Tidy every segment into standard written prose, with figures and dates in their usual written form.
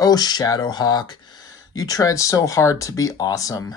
Oh, Shadowhawk, you tried so hard to be awesome,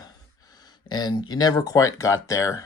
and you never quite got there.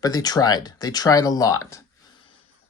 But they tried. They tried a lot.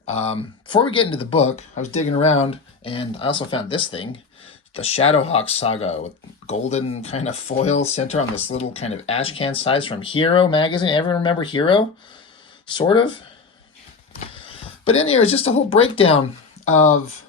Before we get into the book, I was digging around, and I also found this thing, the Shadowhawk saga with golden kind of foil center on this little kind of ash can size from Hero magazine. Everyone remember Hero? Sort of. But in here is just a whole breakdown of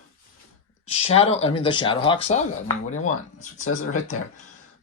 the Shadowhawk saga. I mean, what do you want? That's what it says it right there.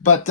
But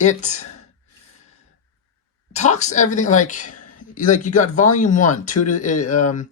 it talks everything like you got volume 1, 2 to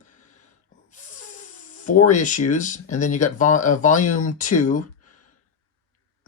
4 issues, and then you got volume 2,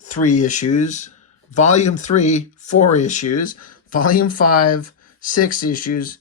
3 issues, volume 3, 4 issues, volume 5, 6 issues,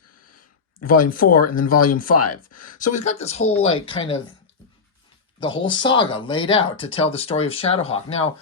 volume 4, and then volume 5. So he's got this whole the whole saga laid out to tell the story of Shadowhawk. Now,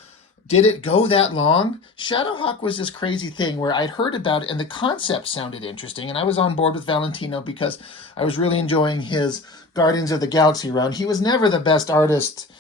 did it go that long? Shadowhawk was this crazy thing where I'd heard about it and the concept sounded interesting, and I was on board with Valentino because I was really enjoying his Guardians of the Galaxy run. He was never the best artist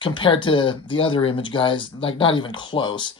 compared to the other Image guys, like not even close.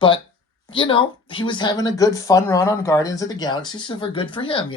But, he was having a good fun run on Guardians of the Galaxy, so good for him,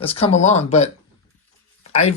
Let's come along. But I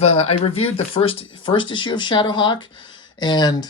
reviewed the first issue of Shadowhawk, and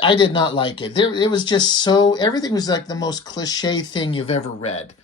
I did not like it. It was just everything was like the most cliche thing you've ever read.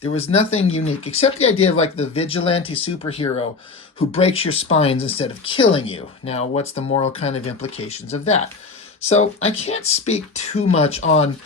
There was nothing unique except the idea of like the vigilante superhero who breaks your spines instead of killing you. Now, what's the moral kind of implications of that? So I can't speak too much on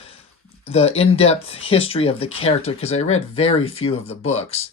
the in-depth history of the character because I read very few of the books.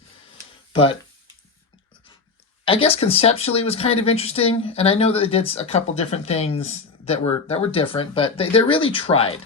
But I guess conceptually it was kind of interesting, and I know that they did a couple different things that were different, but they really tried,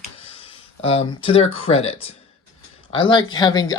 to their credit. I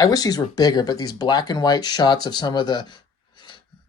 wish these were bigger, but these black and white shots of some of the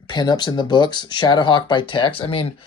pinups in the books, Shadowhawk by Tex, I mean,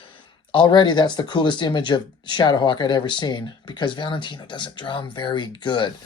already that's the coolest image of Shadowhawk I'd ever seen, because Valentino doesn't draw him very good.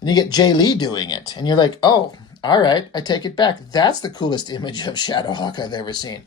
And you get Jay Lee doing it, and you're like, oh, all right, I take it back. That's the coolest image of Shadowhawk I've ever seen.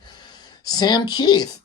Sam Keith,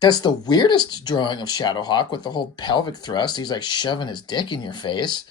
that's the weirdest drawing of Shadowhawk with the whole pelvic thrust. He's like shoving his dick in your face.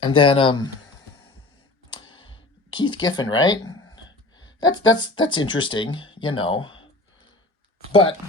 And then Keith Giffen, right? That's interesting, But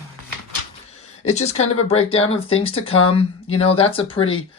it's just kind of a breakdown of things to come. That's a pretty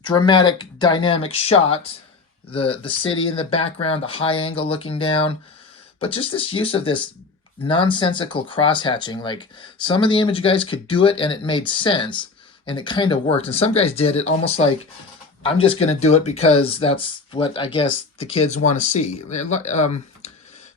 dramatic, dynamic shot. The city in the background, the high angle looking down. But just this use of this nonsensical cross-hatching, like some of the Image guys could do it and it made sense and it kind of worked, and some guys did it almost like, I'm just going to do it because that's what I guess the kids want to see.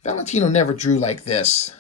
Valentino never drew like this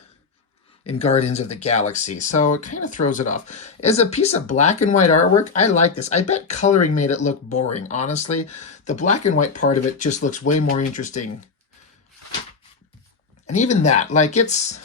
in Guardians of the Galaxy, so it kind of throws it off. As a piece of black and white artwork, I like this. I bet coloring made it look boring, honestly. The black and white part of it just looks way more interesting. And even that, it's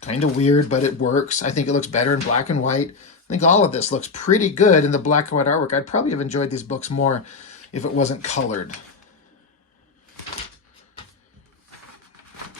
kind of weird, but it works. I think it looks better in black and white. I think all of this looks pretty good in the black and white artwork. I'd probably have enjoyed these books more if it wasn't colored.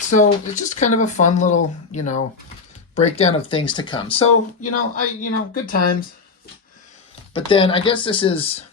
So it's just kind of a fun little, breakdown of things to come. So, good times. But then I guess this is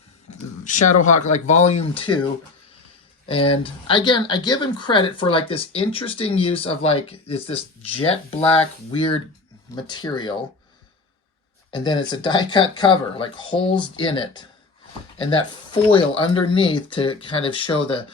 Shadowhawk, volume 2. And again, I give him credit for this interesting use of it's this jet black weird material, and then it's a die cut cover, holes in it, and that foil underneath to kind of show the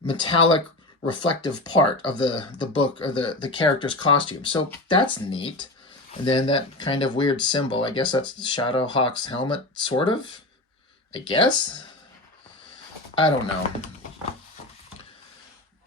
metallic reflective part of the book or the character's costume. So that's neat. And then that kind of weird symbol, I guess that's Shadowhawk's helmet, sort of, I guess. I don't know.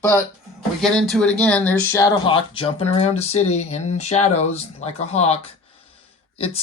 But we get into it again. There's Shadowhawk jumping around a city in shadows like a hawk. I'm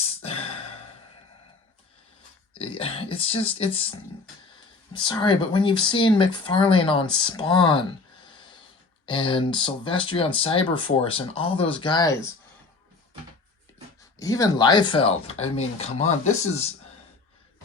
sorry, but when you've seen McFarlane on Spawn and Silvestri on Cyberforce and all those guys, even Liefeld, I mean, come on, this is,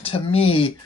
to me,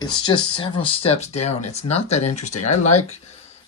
it's just several steps down. It's not that interesting. I like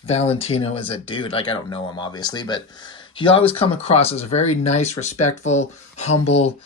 Valentino as a dude. Like, I don't know him, obviously, but he always come across as a very nice, respectful, humble,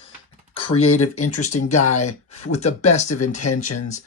creative, interesting guy with the best of intentions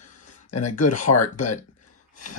and a good heart. But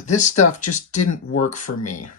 this stuff just didn't work for me.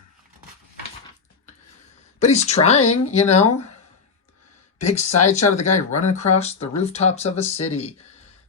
But he's trying, you know. Big side shot of the guy running across the rooftops of a city.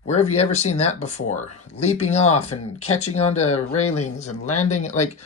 Where have you ever seen that before? Leaping off and catching onto railings and landing. Like,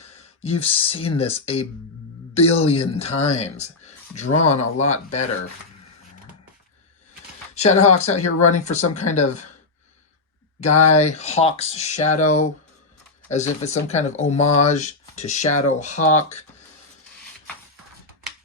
you've seen this a billion times. Drawn a lot better. Shadowhawk's out here running for some kind of guy, Hawk's shadow, as if it's some kind of homage to Shadowhawk.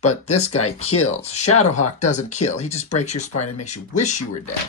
But this guy kills. Shadowhawk doesn't kill. He just breaks your spine and makes you wish you were dead.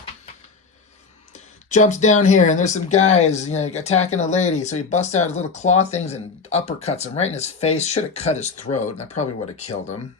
Jumps down here, and there's some guys, attacking a lady. So he busts out his little claw things and uppercuts him right in his face. Should have cut his throat, and that probably would have killed him.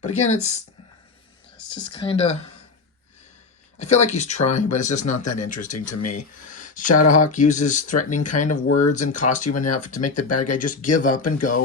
But again, it's just kind of... I feel like he's trying, but it's just not that interesting to me. Shadowhawk uses threatening kind of words and costume and outfit to make the bad guy just give up and go,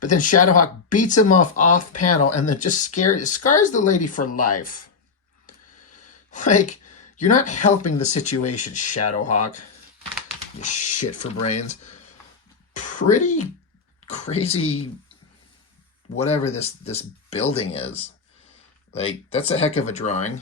but then Shadowhawk beats him off panel and then just scars the lady for life. Like, you're not helping the situation, Shadowhawk. You shit for brains. Pretty crazy, whatever this building is. Like, that's a heck of a drawing.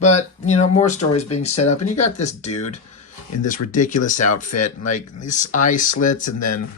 But, more stories being set up. And you got this dude in this ridiculous outfit. Like, these eye slits. And then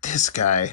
this guy.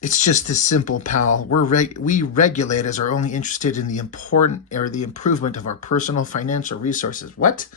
It's just this simple, pal. We regulators are only interested in the improvement of our personal financial resources. What?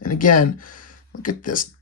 And again, look at this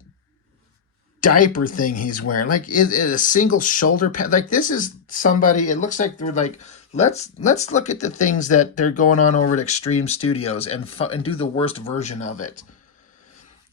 diaper thing he's wearing. Like, is it a single shoulder pad? Like, this is somebody... It looks like they're like... Let's look at the things that they're going on over at Extreme Studios and do the worst version of it.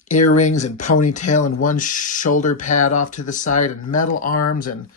Earrings and ponytail and one shoulder pad off to the side and metal arms and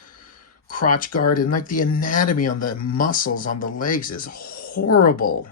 crotch guard, and like the anatomy on the muscles on the legs is horrible.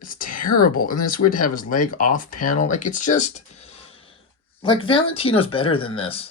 It's terrible. And it's weird to have his leg off panel. Like, it's just... Like, Valentino's better than this.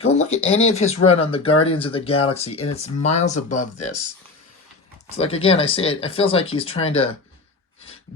Go look at any of his run on the Guardians of the Galaxy, and it's miles above this. It's like, again, I say it feels like he's trying to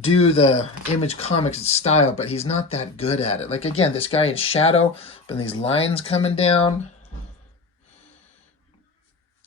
do the Image Comics style, but he's not that good at it. Like, again, this guy in shadow, but these lines coming down.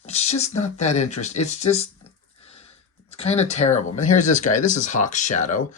It's just not that interesting. It's kind of terrible. And here's this guy. This is Hawk's shadow.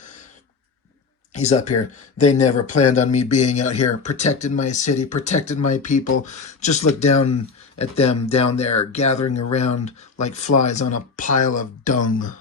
He's up here. They never planned on me being out here, protected my city, protected my people. Just look down at them down there, gathering around like flies on a pile of dung.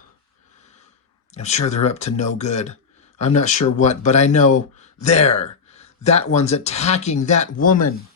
I'm sure they're up to no good. I'm not sure what, but I know there. That one's attacking that woman.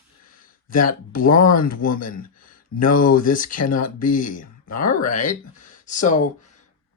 That blonde woman. No, this cannot be. All right. So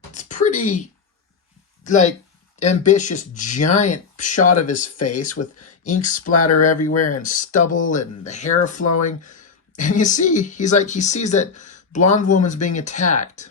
it's pretty, like, ambitious giant shot of his face with ink splatter everywhere and stubble and the hair flowing. And you see, he sees that blonde woman's being attacked.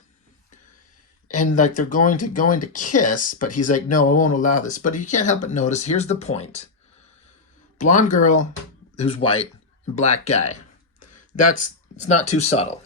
And like they're going to kiss, but he's like, no, I won't allow this. But you can't help but notice, here's the point. Blonde girl who's white, and black guy. It's not too subtle.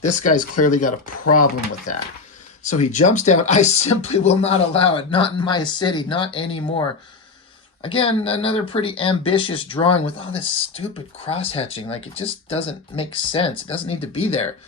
This guy's clearly got a problem with that. So he jumps down. I simply will not allow it. Not in my city. Not anymore. Again, another pretty ambitious drawing with all this stupid cross-hatching. Like, it just doesn't make sense. It doesn't need to be there.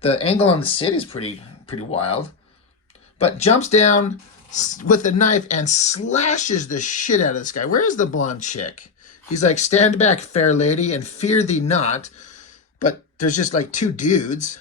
The angle on the city is pretty wild. But jumps down with a knife and slashes the shit out of this guy. Where's the blonde chick? He's like, stand back, fair lady, and fear thee not. But there's just like two dudes.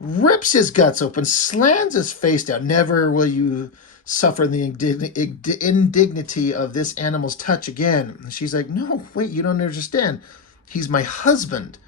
Rips his guts open, slams his face down. Never will you suffer the indignity of this animal's touch again. And she's like, no, wait, you don't understand. He's my husband.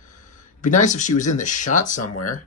It'd be nice if she was in this shot somewhere.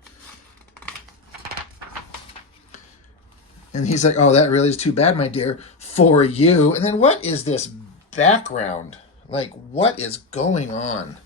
And he's like, oh, that really is too bad, my dear, for you. And then what is this background? Like, what is going on?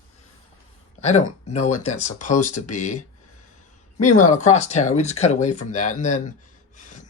I don't know what that's supposed to be. Meanwhile, across town, we just cut away from that. And then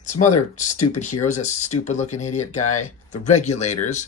some other stupid heroes, a stupid-looking idiot guy, the regulators,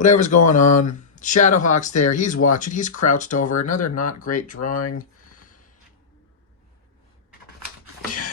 whatever's going on. Shadowhawk's there. He's watching. He's crouched over. Another not great drawing.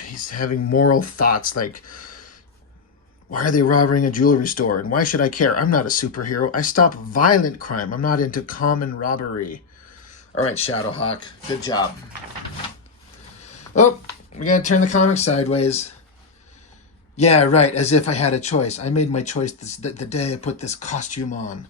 He's having moral thoughts like, why are they robbing a jewelry store? And why should I care? I'm not a superhero. I stop violent crime. I'm not into common robbery. All right, Shadowhawk. Good job. Oh, we got to turn the comic sideways. Yeah, right. As if I had a choice. I made my choice the day I put this costume on.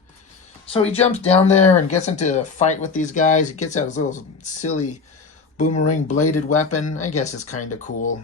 So he jumps down there and gets into a fight with these guys. He gets out his little silly boomerang bladed weapon. I guess it's kind of cool.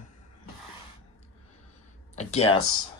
I guess.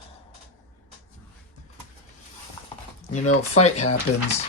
You know, fight happens.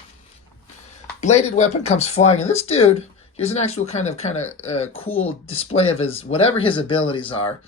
Bladed weapon comes flying, and this dude, here's an actual kind of cool display of his, whatever his abilities are.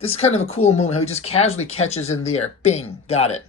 This is kind of a cool moment how he just casually catches in the air. Bing, got it.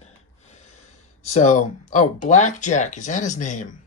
So, oh, Blackjack, is that his name?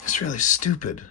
That's really stupid.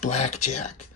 Blackjack.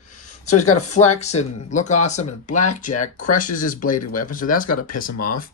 So he's got to flex and look awesome, and Blackjack crushes his bladed weapon, so that's got to piss him off.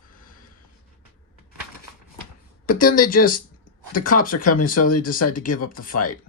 But then the cops are coming, so they decide to give up the fight.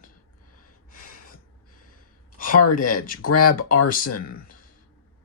Hard Edge, Grab Arson.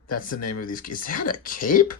That's the name of these. Is that a cape?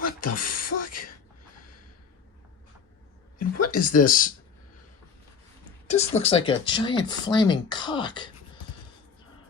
What the fuck? And what is this? This looks like a giant flaming cock.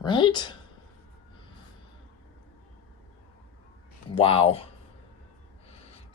Right? Wow.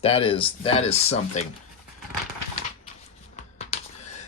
That is something.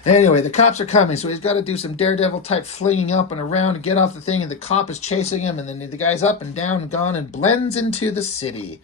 Anyway, the cops are coming, so he's got to do some daredevil type flinging up and around and get off the thing, and the cop is chasing him, and then the guy's up and down and gone and blends into the city.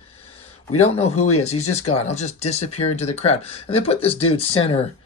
We don't know who he is. He's just gone. He'll just disappear into the crowd. And they put this dude center,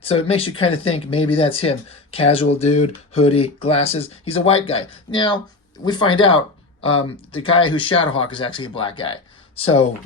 so it makes you kind of think maybe that's him. Casual dude, hoodie, glasses. He's a white guy. Now, we find out the guy who's Shadowhawk is actually a black guy. So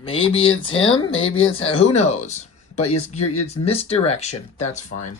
maybe it's him, maybe it's who knows. But it's misdirection. That's fine.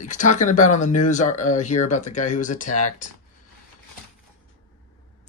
He's talking about on the news here about the guy who was attacked.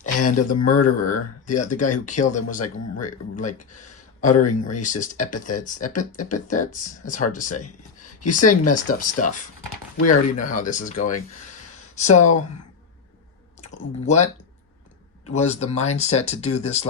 And the murderer, the guy who killed him, was like uttering racist epithets. Epithets? It's hard to say. He's saying messed up stuff. We already know how this is going. So, what was the mindset to do this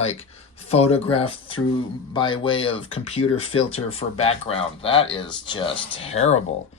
photograph through by way of computer filter for background? That is just terrible.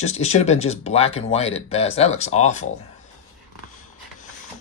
It should have been just black and white at best. That looks awful.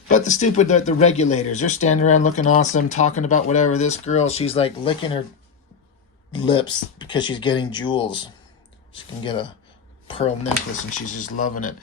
But the regulators, they're standing around looking awesome, talking about whatever. This girl, she's licking her lips because she's getting jewels. She can get a pearl necklace and she's just loving it.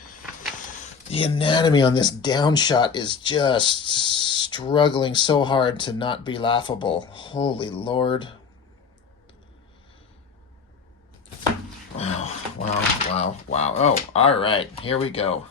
The anatomy on this down shot is just struggling so hard to not be laughable. Holy Lord. Wow. Oh, all right. Here we go.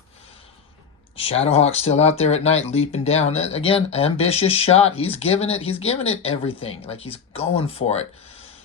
Shadowhawk's still out there at night leaping down. Again, ambitious shot. He's giving it everything. He's going for it.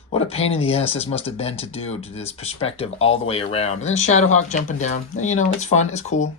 What a pain in the ass this must have been to do to this perspective all the way around. And then Shadowhawk jumping down. It's fun. It's cool.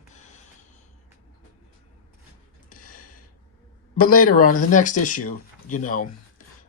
But later on in the next issue,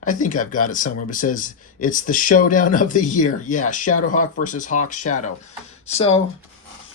I think I've got it somewhere, but it says it's the showdown of the year. Yeah, Shadowhawk versus Hawk Shadow. So,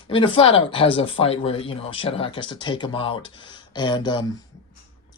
it flat out has a fight where, Shadowhawk has to take him out, and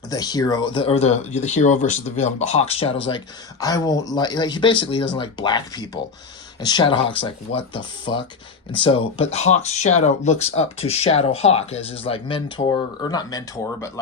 the hero versus the villain. But Hawk Shadow's I won't he basically doesn't like black people. And Shadowhawk's what the fuck? And so, but Hawk's Shadow looks up to Shadowhawk as his mentor, or not mentor, but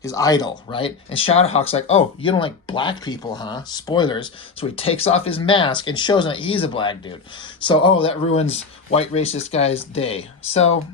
his idol, right? And Shadowhawk's oh, you don't like black people, huh? Spoilers. So he takes off his mask and shows that he's a black dude. So, that ruins white racist guy's day. So,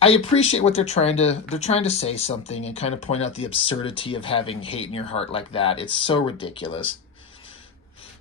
I appreciate what they're trying to say something and kind of point out the absurdity of having hate in your heart like that. It's so ridiculous.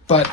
But,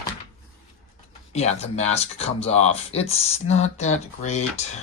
yeah, the mask comes off. It's not that great.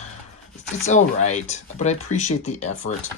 It's all right, but I appreciate the effort.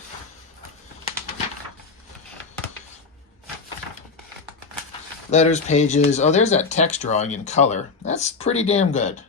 Letters, pages. Oh, there's that text drawing in color. That's pretty damn good.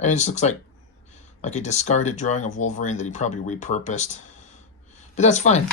This looks like a discarded drawing of Wolverine that he probably repurposed. But that's fine.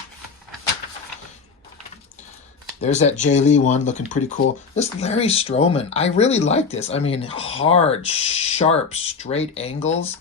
There's that Jay Lee one looking pretty cool. This Larry Stroman, I really like this. I mean, hard, sharp, straight angles,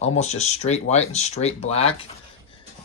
almost just straight white and straight black.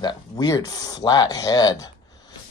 That weird flat head.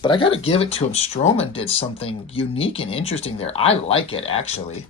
But I got to give it to him. Stroman did something unique and interesting there. I like it, actually.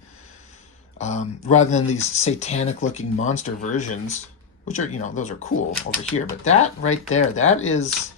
Rather than these satanic-looking monster versions, which are, those are cool over here. But that right there, there's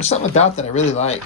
something about that I really like.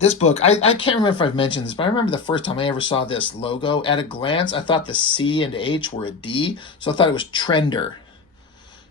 This book, I can't remember if I've mentioned this, but I remember the first time I ever saw this logo. At a glance, I thought the C and H were a D, so I thought it was Trender,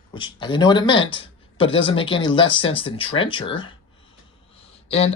which I didn't know what it meant, but it doesn't make any less sense than Trencher. And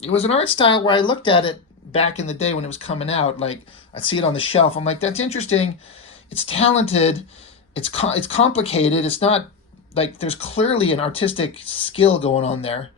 it was an art style where I looked at it back in the day when it was coming out. Like, I'd see it on the shelf. I'm like, that's interesting. It's talented. It's complicated. It's not like there's clearly an artistic skill going on there.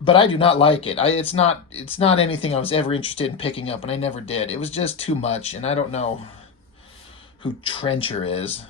But I do not like it. It's not anything I was ever interested in picking up, and I never did. It was just too much, and I don't know who Trencher is.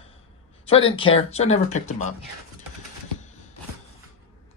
So I didn't care, so I never picked him up.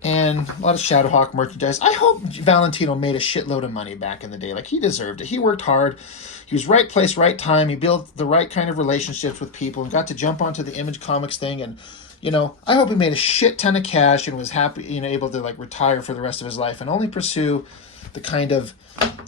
And a lot of Shadowhawk merchandise. I hope Valentino made a shitload of money back in the day. Like, he deserved it. He worked hard. He was right place, right time. He built the right kind of relationships with people and got to jump onto the Image Comics thing. And, I hope he made a shit ton of cash and was happy, able to, retire for the rest of his life and only pursue the kind of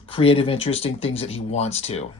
creative, interesting things that he wants to.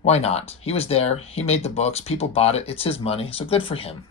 Why not? He was there. He made the books. People bought it. It's his money. So good for him.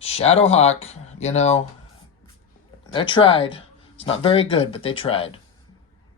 Shadowhawk, they tried. It's not very good, but they tried.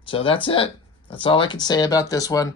So that's it. That's all I can say about this one.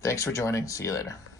Thanks for joining. See you later.